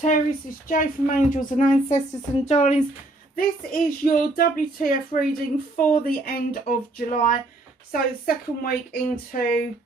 Sagittarius, it's Jo from Angels and Ancestors and Darlings. This is your WTF reading for the end of July. So second week into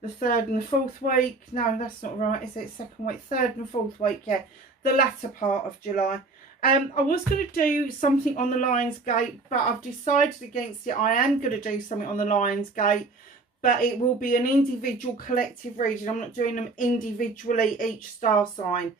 the third and the fourth week. No, that's not right, is it? Second week, third and fourth week, yeah. The latter part of July. I was going to do something on the Lion's Gate, but I've decided against it. I am going to do something on the Lion's Gate, but it will be an individual collective reading. I'm not doing them individually, each star sign,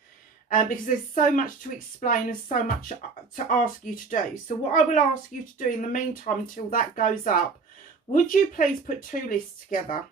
because there's so much to explain. There's so much to ask you to do. So what I will ask you to do in the meantime until that goes up, would you please put two lists together?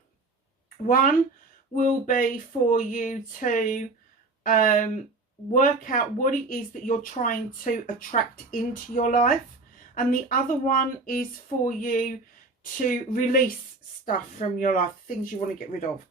One will be for you to work out what it is that you're trying to attract into your life, and the other one is for you to release stuff from your life, things you want to get rid of.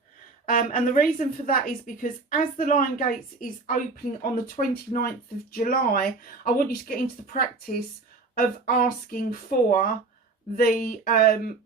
And the reason for that is because as the Lion Gates is opening on the 29th of July, I want you to get into the practice of asking for the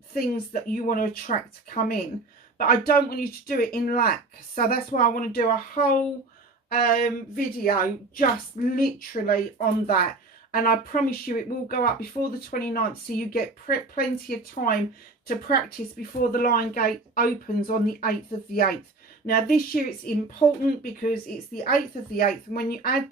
things that you want to attract to come in. But I don't want you to do it in lack. So that's why I want to do a whole video just literally on that. And I promise you it will go up before the 29th, so you get plenty of time to practice before the Lion Gate opens on the 8th of the 8th. Now this year it's important because it's the 8th of the 8th, and when you add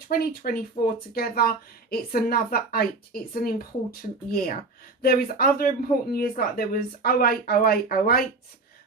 2024 together, it's another 8. It's an important year. There is other important years, like there was 08, 08, 08.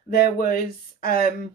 There was oh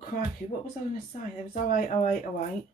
crikey, what was I going to say? There was 08, 08, 08.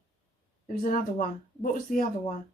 There was another one. What was the other one?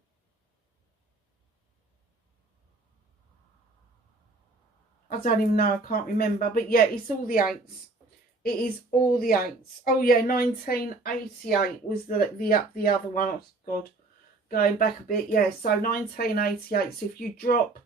I don't even know. I can't remember. But yeah, it's all the 8s. It is all the 8s. Oh yeah, 1988 was the other one. Oh God, going back a bit. Yeah, so 1988. So if you drop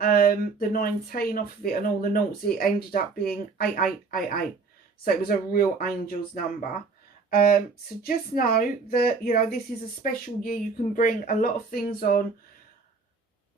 the 19 off of it and all the noughts, it ended up being 8888. So it was a real angel's number. So just know that, you know, this is a special year. You can bring a lot of things on.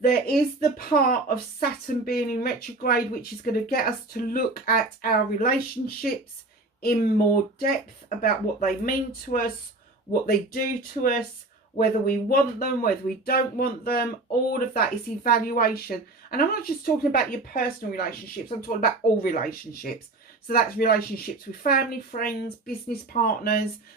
There is the part of Saturn being in retrograde, which is going to get us to look at our relationships in more depth, about what they mean to us, what they do to us, whether we want them, whether we don't want them. All of that is evaluation. And I'm not just talking about your personal relationships. I'm talking about all relationships. So that's relationships with family, friends, business partners,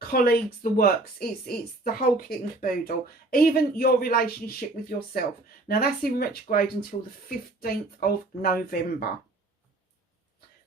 colleagues, the works. It's the whole kit and caboodle. Even your relationship with yourself. Now that's in retrograde until the 15th of November.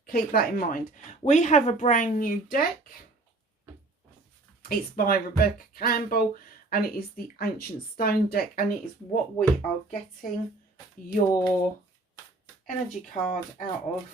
Keep that in mind. We have a brand new deck. It's by Rebecca Campbell, and it is the Ancient Stone deck, and it is what we are getting your energy card out of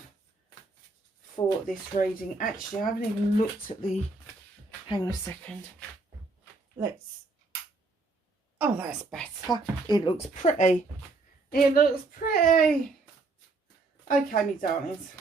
for this reading. Actually, I haven't even looked at the, hang on a second, let's, oh that's better, it looks pretty, it looks pretty. Okay me darlings,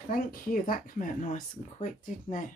thank you, that came out nice and quick, didn't it?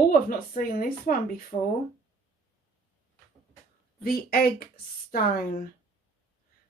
Oh, I've not seen this one before. The Egg Stone.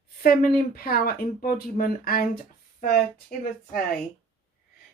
Feminine power, embodiment and fertility.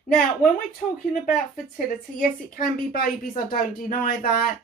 Now, when we're talking about fertility, yes, it can be babies. I don't deny that.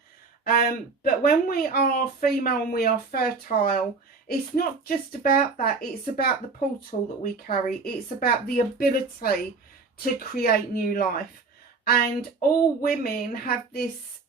But when we are female and we are fertile, it's not just about that. It's about the portal that we carry. It's about the ability to create new life. And all women have this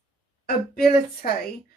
ability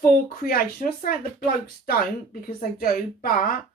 for creation. I'm not saying the blokes don't, because they do, but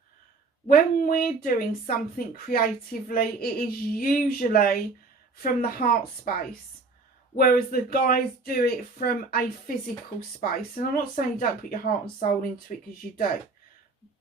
when we're doing something creatively, it is usually from the heart space, whereas the guys do it from a physical space. And I'm not saying you don't put your heart and soul into it, because you do,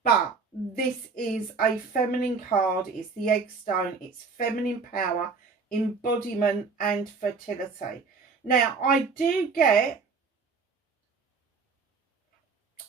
but this is a feminine card. It's the Egg Stone. It's feminine power, embodiment and fertility. Now I do get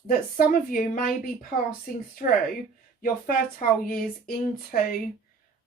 that some of you may be passing through your fertile years into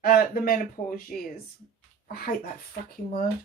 the menopause years. I hate that fucking word.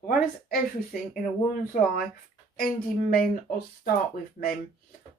Why does everything in a woman's life ending men or start with men.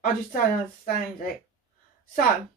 I just don't understand it. So,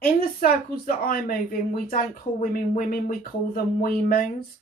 in the circles that I move in, we don't call women women, we call them wee moons.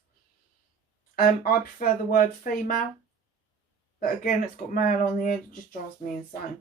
I prefer the word female. But again, it's got male on the end. It just drives me insane.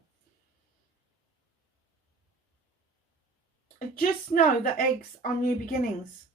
Just know that eggs are new beginnings.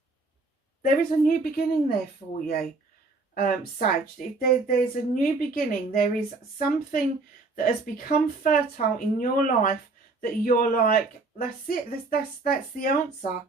There is a new beginning there for you, Sag. There's a new beginning. There is something that has become fertile in your life that you're like, that's it. That's the answer.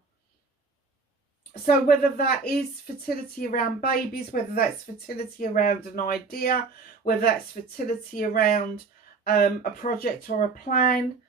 So whether that is fertility around babies, whether that's fertility around an idea, whether that's fertility around a project or a plan,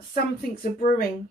something's a brewing.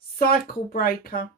Cycle breaker.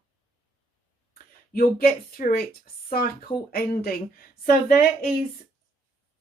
You'll get through it. Cycle ending. So there is,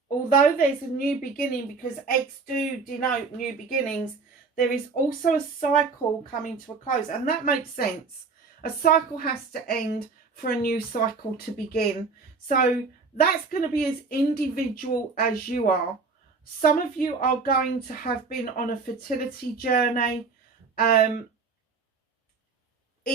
although there's a new beginning, because eggs do denote new beginnings, there is also a cycle coming to a close. And that makes sense. A cycle has to end for a new cycle to begin. So that's going to be as individual as you are. Some of you are going to have been on a fertility journey. It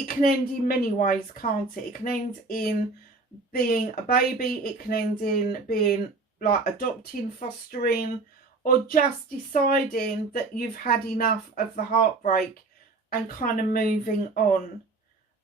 can end in many ways, can't it? It can end in being a baby. It can end in being like adopting, fostering, or just deciding that you've had enough of the heartbreak and kind of moving on.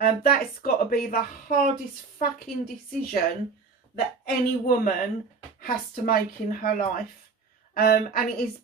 That's got to be the hardest fucking decision that any woman has to make in her life. And it is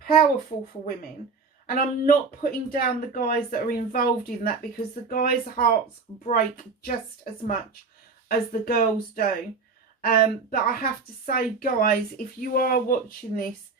powerful for women. And I'm not putting down the guys that are involved in that, because the guys' hearts break just as much as the girls do. But I have to say, guys, if you are watching this,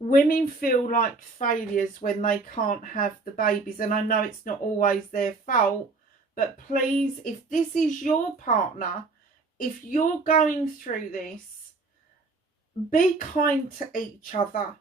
women feel like failures when they can't have the babies. And I know it's not always their fault, but please, if this is your partner, if you're going through this, be kind to each other.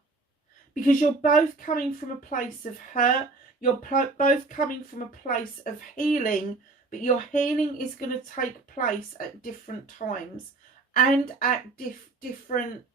Because you're both coming from a place of hurt. You're both coming from a place of healing. But your healing is going to take place at different times. And at different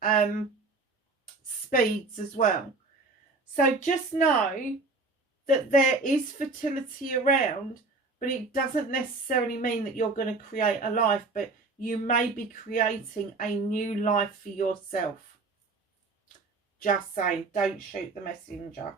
speeds as well. So just know that there is fertility around. But it doesn't necessarily mean that you're going to create a life. But you may be creating a new life for yourself. Just saying, don't shoot the messenger.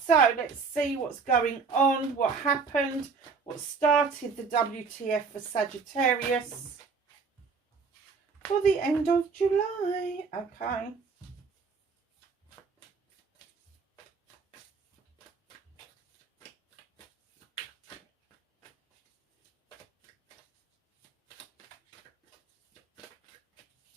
So let's see what's going on, what happened, what started the WTF for Sagittarius for the end of July. Okay.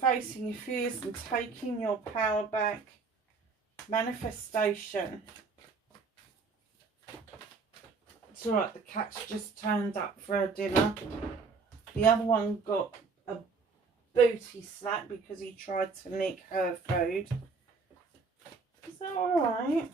Facing your fears and taking your power back. Manifestation. It's alright, the cat's just turned up for her dinner. The other one got a booty slap because he tried to nick her food. Is that alright?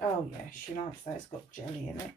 Oh yeah, she likes that. It's got jelly in it.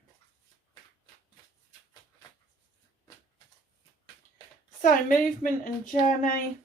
So, movement and journey.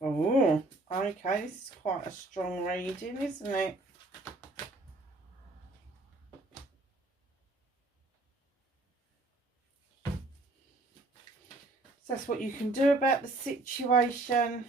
Oh, okay, this is quite a strong reading, isn't it? So that's what you can do about the situation.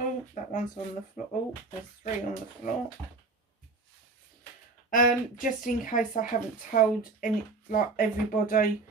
Oh, that one's on the floor. Oh, there's 3 on the floor. Just in case I haven't told everybody,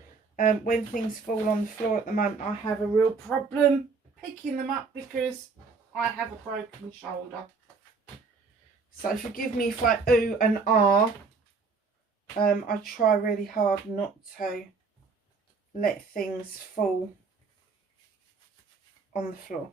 when things fall on the floor at the moment, I have a real problem picking them up because I have a broken shoulder. So forgive me if I ooh and ah. I try really hard not to let things fall on the floor.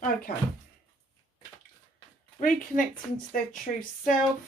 Okay. reconnecting to their true self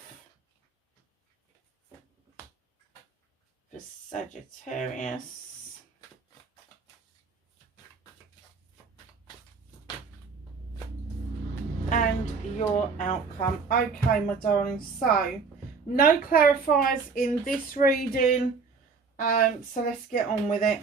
for Sagittarius. And your outcome. Okay, my darling, so no clarifiers in this reading, so let's get on with it.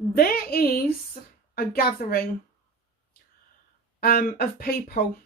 There is a gathering of people,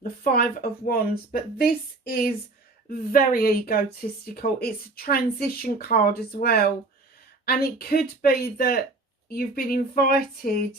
the Five of Wands, but this is very egotistical. It's a transition card as well, and it could be that you've been invited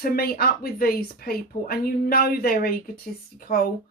to meet up with these people and you know they're egotistical,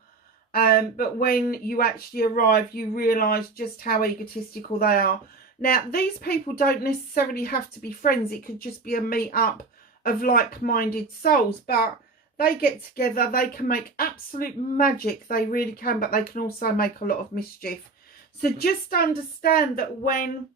but when you actually arrive you realise just how egotistical they are. Now, these people don't necessarily have to be friends. It could just be a meet up of like-minded souls, but they get together, they can make absolute magic, they really can, but they can also make a lot of mischief. So just understand that when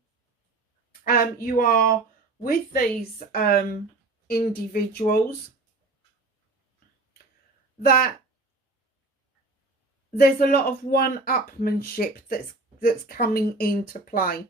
you are with these individuals, that there's a lot of one-upmanship that's coming into play.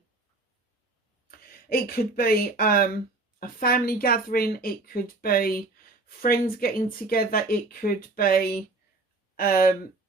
It could be a family gathering, it could be friends getting together, it could be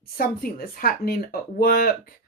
something that's happening at work,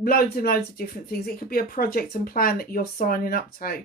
loads and loads of different things. It could be a project and plan that you're signing up to.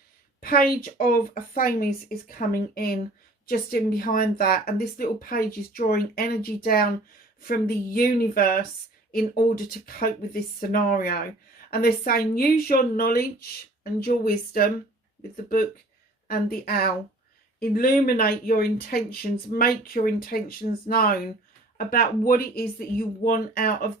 Page of Famies is coming in just in behind that, and this little page is drawing energy down from the universe in order to cope with this scenario. And they're saying use your knowledge and your wisdom with the book and the owl. Illuminate your intentions, make your intentions known about what it is that you want out of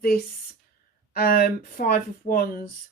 this Five of Wands,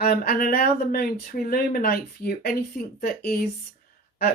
and allow the moon to illuminate for you anything that is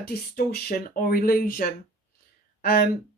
distortion or illusion,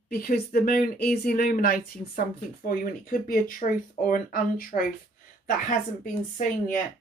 because the moon is illuminating something for you, and it could be a truth or an untruth that hasn't been seen yet,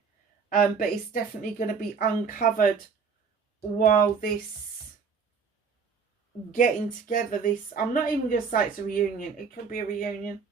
but it's definitely going to be uncovered while this getting together, this, I'm not even going to say it's a reunion, it could be a reunion.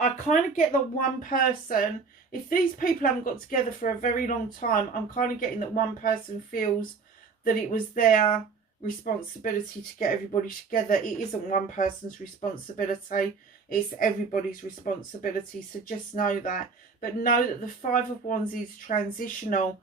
I kind of get that one person, if these people haven't got together for a very long time, I'm kind of getting that one person feels that it was their responsibility to get everybody together. It isn't one person's responsibility, it's everybody's responsibility, so just know that. But know that the Five of Wands is transitional,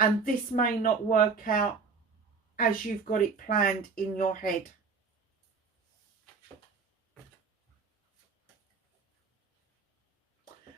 and this may not work out as you've got it planned in your head.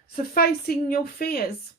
So facing your fears.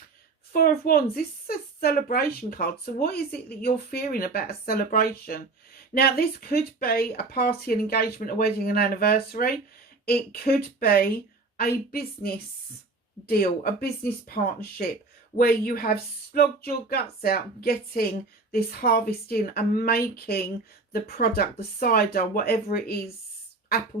Four of Wands, this is a celebration card. So what is it that you're fearing about a celebration? Now, this could be a party, an engagement, a wedding, an anniversary. It could be a business deal, a business partnership, where you have slogged your guts out getting this harvest in and making the product, the cider, whatever it is, apple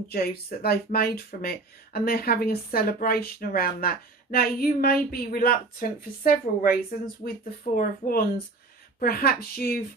juice that they've made from it, and they're having a celebration around that. Now, you may be reluctant for several reasons with the Four of Wands. Perhaps you've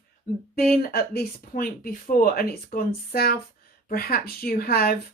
been at this point before and it's gone south. Perhaps you have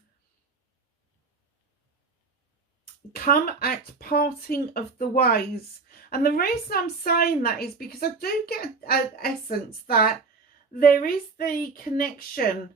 come at parting of the ways. And the reason I'm saying that is because I do get an essence that there is the connection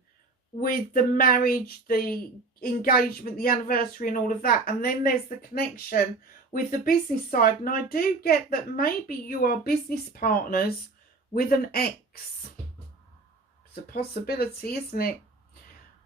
with the marriage, the engagement, the anniversary and all of that, and then there's the connection with the business side. And I do get that maybe you are business partners with an ex. It's a possibility, isn't it?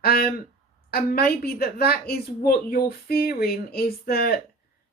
And maybe that is what you're fearing, is that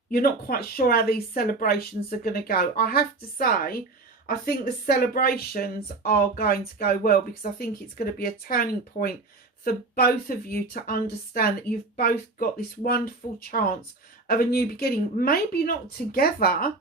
you're not quite sure how these celebrations are going to go. I have to say, I think the celebrations are going to go well, because I think it's going to be a turning point for both of you to understand that you've both got this wonderful chance of a new beginning. Maybe not together,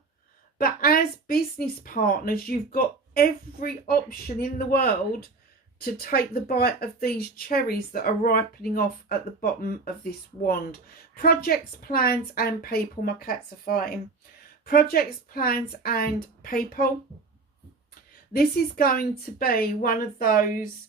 but as business partners, you've got every option in the world to take the bite of these cherries that are ripening off at the bottom of this wand. Projects, plans and people. My cats are fighting. Projects, plans and people. This is going to be one of those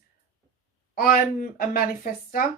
I'm a manifester,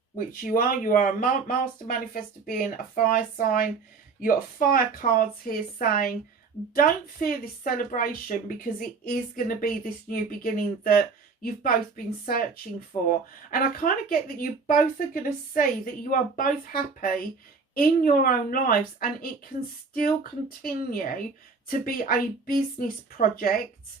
which you are. You are a master manifester, being a fire sign. You got fire cards here saying, don't fear this celebration, because it is going to be this new beginning that you've both been searching for. And I kind of get that you both are going to see that you are both happy in your own lives, and it can still continue to be a business project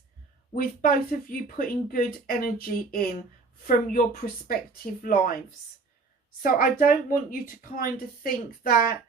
with both of you putting good energy in from your prospective lives. So I don't want you to kind of think that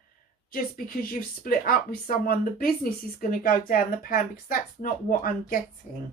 just because you've split up with someone, the business is going to go down the pan, because that's not what I'm getting.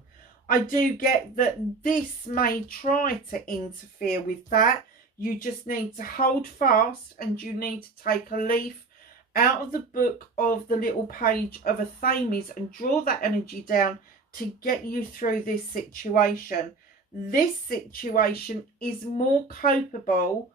I do get that this may try to interfere with that. You just need to hold fast, and you need to take a leaf out of the book of the little page of a Thames and draw that energy down to get you through this situation. This situation is more copable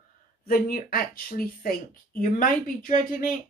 than you actually think. You may be dreading it,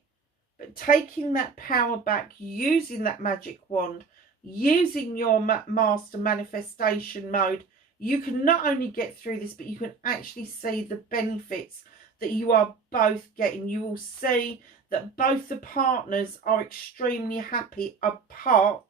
but taking that power back, using that magic wand, using your master manifestation mode, you can not only get through this, but you can actually see the benefits that you are both getting. You will see that both the partners are extremely happy apart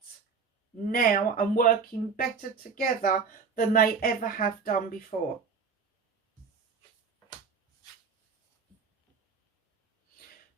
now and working better together than they ever have done before.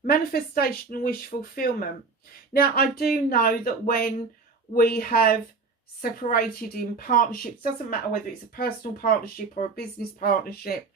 Manifestation and wish fulfillment. Now, I do know that when we have separated in partnerships, doesn't matter whether it's a personal partnership or a business partnership,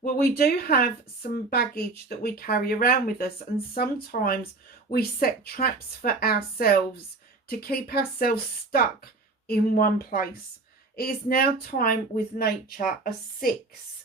well, we do have some baggage that we carry around with us, and sometimes we set traps for ourselves to keep ourselves stuck in one place. It is now time with nature, a 6,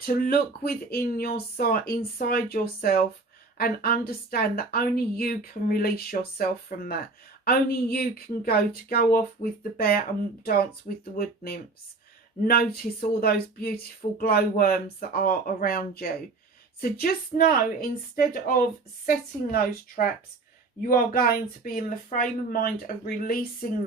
to look within your inside yourself and understand that only you can release yourself from that. Only you can go off with the bear and dance with the wood nymphs. Notice all those beautiful glowworms that are around you. So just know, instead of setting those traps, you are going to be in the frame of mind of releasing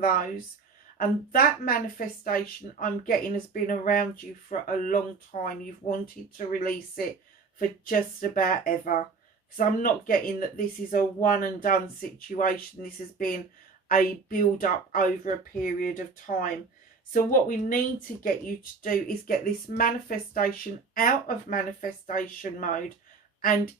those. And that manifestation I'm getting has been around you for a long time. You've wanted to release it for just about ever. Because I'm not getting that this is a one and done situation. This has been a build up over a period of time. So what we need to get you to do is get this manifestation out of manifestation mode and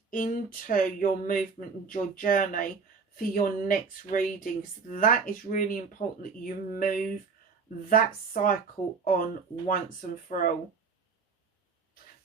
into your movement and your journey for your next readings. That is really important, that you move that cycle on once and for all.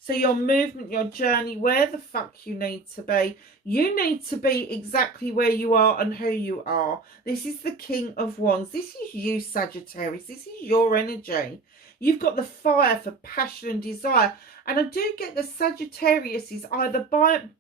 So your movement, your journey, where the fuck you need to be. You need to be exactly where you are and who you are. This is the King of Wands. This is you, Sagittarius. This is your energy. You've got the fire for passion and desire. And I do get the Sagittarius is either burn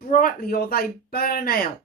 brightly or they burn out.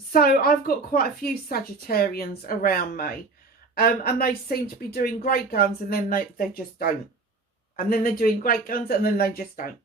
So I've got quite a few Sagittarians around me. And they seem to be doing great guns, and then they just don't. And then they're doing great guns, and then they just don't.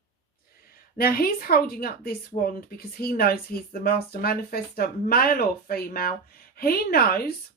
Now, he's holding up this wand because he knows he's the master manifestor, male or female. He knows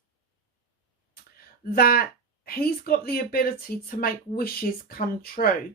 that he's got the ability to make wishes come true.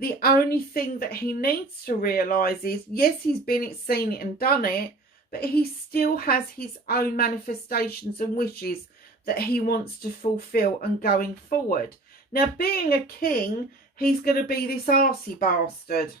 The only thing that he needs to realise is, yes, he's seen it and done it, but he still has his own manifestations and wishes that he wants to fulfill and going forward. Now, being a king, he's going to be this arsey bastard.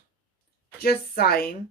Just saying.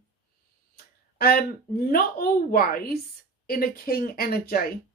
Not always in a king energy.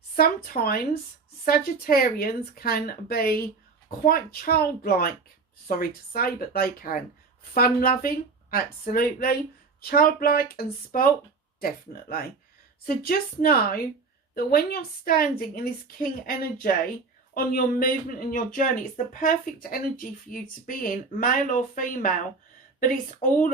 Sometimes Sagittarians can be quite childlike. Sorry to say, but they can. Fun-loving, absolutely. Childlike and spoilt, definitely. So just know that when you're standing in this king energy on your movement and your journey, it's the perfect energy for you to be in, male or female. But it's all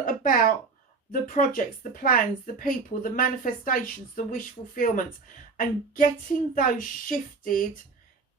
about the projects, the plans, the people, the manifestations, the wish fulfillments, and getting those shifted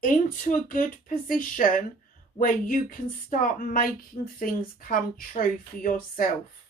into a good position where you can start making things come true for yourself.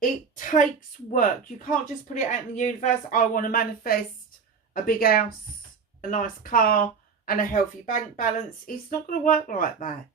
It takes work. You can't just put it out in the universe. I want to manifest a big house, a nice car, and a healthy bank balance. It's not going to work like that.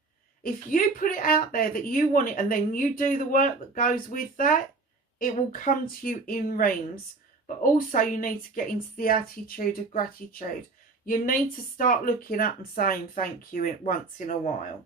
If you put it out there that you want it and then you do the work that goes with that, it will come to you in reams. But also you need to get into the attitude of gratitude. You need to start looking up and saying thank you once in a while.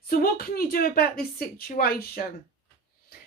So what can you do about this situation?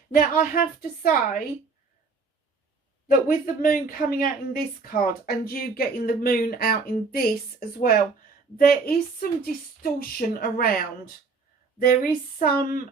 Now, I have to say that with the moon coming out in this card and you getting the moon out in this as well, there is some distortion around. There is some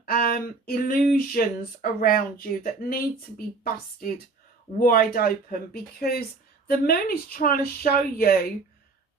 illusions around you that need to be busted wide open, because the moon is trying to show you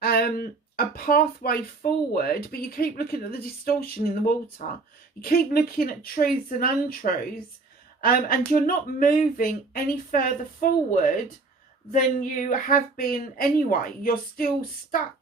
a pathway forward, but you keep looking at the distortion in the water. You keep looking at truths and untruths, and you're not moving any further forward than you have been anyway. You're still stuck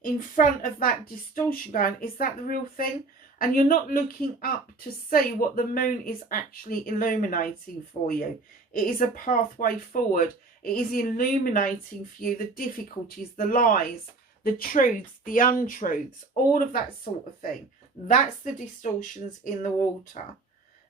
in front of that distortion going, is that the real thing? And you're not looking up to see what the moon is actually illuminating for you. It is a pathway forward. It is illuminating for you the difficulties, the lies, the truths, the untruths, all of that sort of thing. That's the distortions in the water.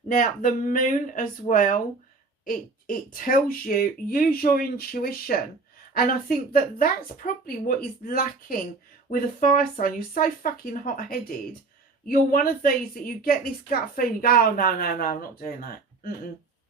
Now, the moon as well, it tells you, use your intuition. And I think that that's probably what is lacking with a fire sign. You're so fucking hot-headed. You're one of these that you get this gut feeling, you go, oh, no, I'm not doing that.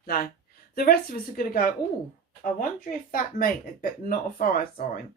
No. The rest of us are going to go, oh, I wonder if that meant, but not a fire sign.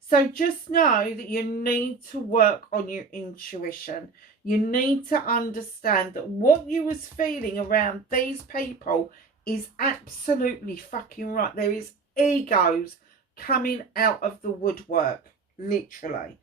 So just know that you need to work on your intuition. You need to understand that what you was feeling around these people is absolutely fucking right. There is egos coming out of the woodwork, literally.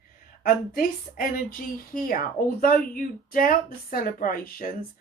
And this energy here, although you doubt the celebrations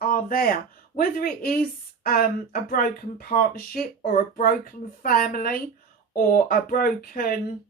are there. Whether it is a broken partnership or a broken family or a broken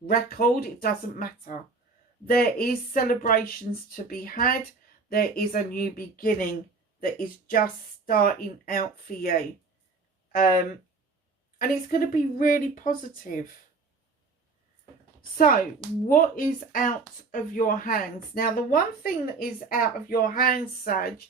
record, it doesn't matter. There is celebrations to be had. There is a new beginning that is just starting out for you. And it's going to be really positive. So, what is out of your hands? Now, the one thing that is out of your hands, Sag,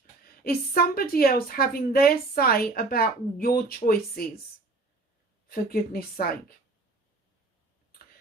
is somebody else having their say about your choices. For goodness sake.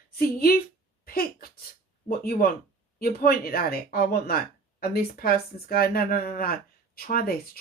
See, you've picked what you want. You pointed at it. I want that. And this person's going, no. Try this.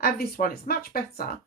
Have this one. It's much better.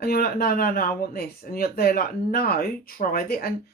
And you're like, no, I want this. And they're like, no, try it. And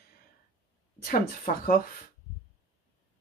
tell them to fuck off.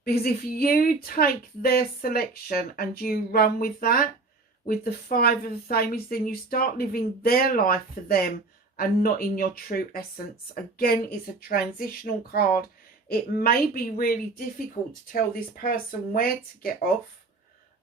Because if you take their selection and you run with that, with the 5 of the thames, then you start living their life for them and not in your true essence. Again, it's a transitional card. It may be really difficult to tell this person where to get off.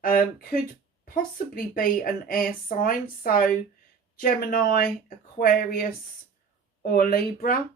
Could possibly be an air sign. So Gemini, Aquarius or Libra.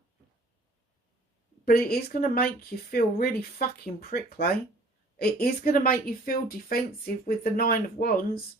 But it is going to make you feel really fucking prickly. It is going to make you feel defensive with the 9 of Wands.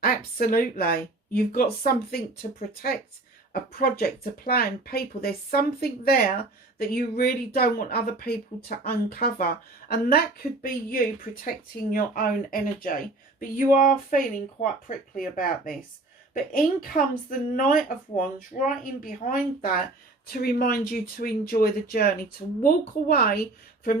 Absolutely. You've got something to protect. A project, a plan, people. There's something there that you really don't want other people to uncover. And that could be you protecting your own energy. But you are feeling quite prickly about this. But in comes the Knight of Wands right in behind that to remind you to enjoy the journey, to walk away from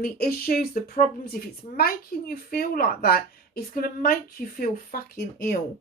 the issues, the problems. If it's making you feel like that, it's going to make you feel fucking ill.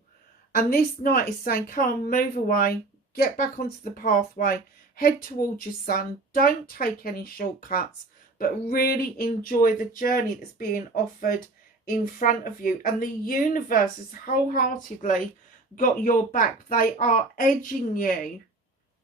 And this Knight is saying, come on, move away, get back onto the pathway, head towards your sun. Don't take any shortcuts, but really enjoy the journey that's being offered in front of you. And the universe has wholeheartedly got your back. They are edging you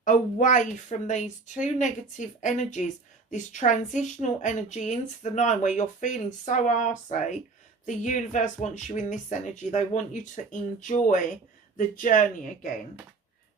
away from these 2 negative energies, this transitional energy into the 9 where you're feeling so arsey. The universe wants you in this energy. They want you to enjoy the journey again.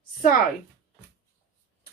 So,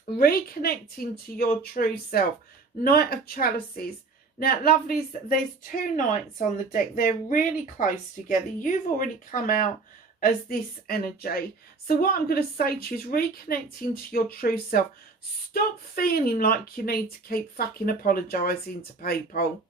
reconnecting to your true self. Knight of Chalices. Now, lovelies, there's 2 knights on the deck. They're really close together. You've already come out as this energy. So what I'm going to say to you is reconnecting to your true self. Stop feeling like you need to keep fucking apologising to people.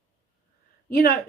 You know,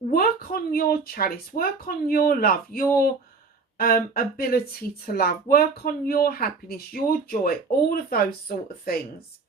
work on your chalice, work on your love, your ability to love, work on your happiness, your joy, all of those sort of things.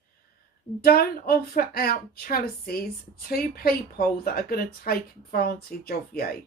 Don't offer out chalices to people that are going to take advantage of you,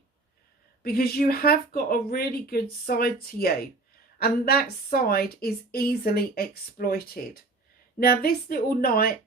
because you have got a really good side to you, and that side is easily exploited. Now this little knight,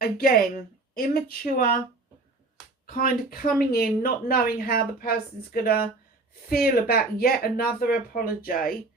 again, immature, kind of coming in, not knowing how the person's going to feel about yet another apology.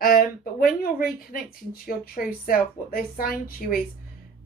But when you're reconnecting to your true self, what they're saying to you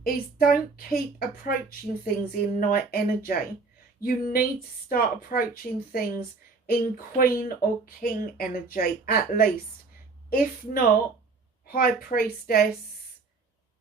is don't keep approaching things in knight energy. You need to start approaching things in queen or king energy, at least. If not, high priestess,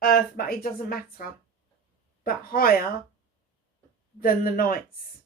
earth, it doesn't matter. But higher than the knights.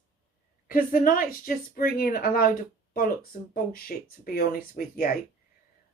Because the knights just bring in a load of bollocks and bullshit, to be honest with you.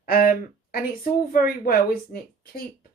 And it's all very well, isn't it? Keep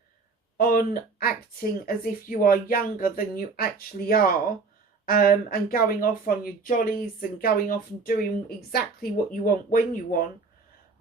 on acting as if you are younger than you actually are, and going off on your jollies and going off and doing exactly what you want when you want.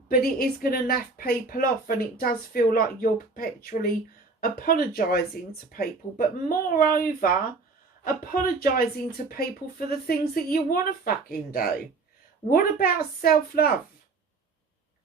But it is going to naff people off, and it does feel like you're perpetually apologising to people. But moreover, apologising to people for the things that you want to fucking do. What about self-love?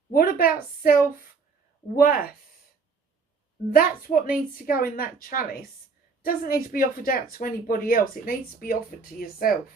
What about self-worth? That's what needs to go in that chalice. It doesn't need to be offered out to anybody else. It needs to be offered to yourself.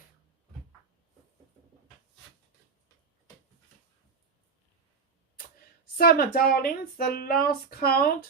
So, my darlings, the last card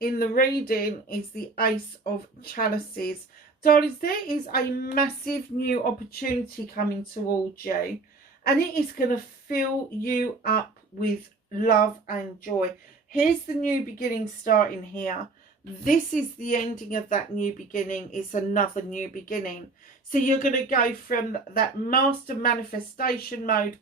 in the reading is the Ace of Chalices. Darlings, there is a massive new opportunity coming towards you, and it is going to fill you up with love and joy. Here's the new beginning starting here. This is the ending of that new beginning. It's another new beginning. So you're going to go from that master manifestation mode,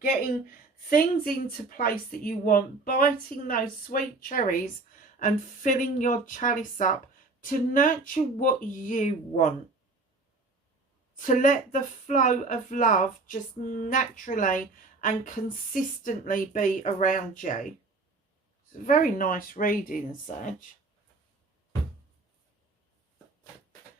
getting things into place that you want, biting those sweet cherries and filling your chalice up to nurture what you want. To let the flow of love just naturally and consistently be around you. It's a very nice reading, Sag.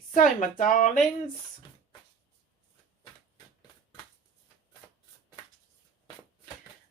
So, my darlings,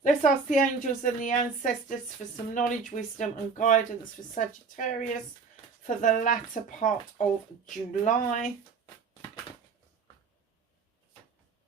let's ask the angels and the ancestors for some knowledge, wisdom and guidance for Sagittarius for the latter part of July.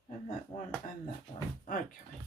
And that one and that one. Okay.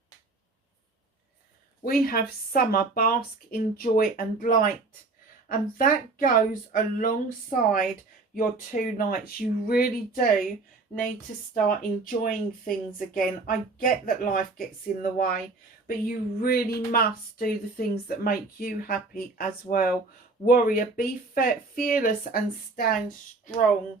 We have summer, bask in joy and light. And that goes alongside your two nights. You really do need to start enjoying things again. I get that life gets in the way, but you really must do the things that make you happy as well. Warrior, be fearless and stand strong.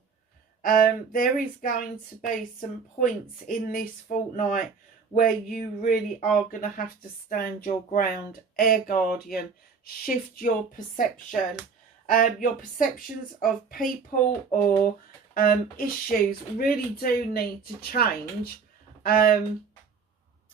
There is going to be some points in this fortnight where you really are going to have to stand your ground. Air Guardian, shift your perception. Your perceptions of people or issues really do need to change.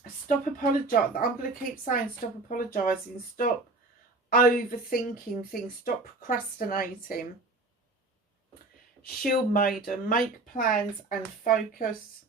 Stop apologising. I'm going to keep saying stop apologising. Stop overthinking things. Stop procrastinating. Shield Maiden, make plans and focus.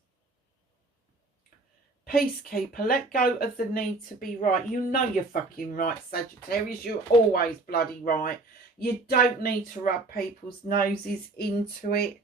Peacekeeper, let go of the need to be right. You know you're fucking right, Sagittarius. You're always bloody right. You don't need to rub people's noses into it.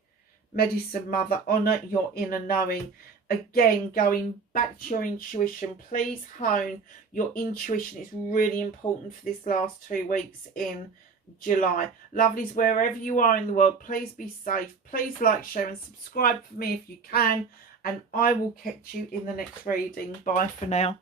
Medicine Mother, honour your inner knowing. Again, going back to your intuition. Please hone your intuition. It's really important for this last 2 weeks in July. Lovelies, wherever you are in the world, please be safe. Please like, share and subscribe for me if you can. And I will catch you in the next reading. Bye for now.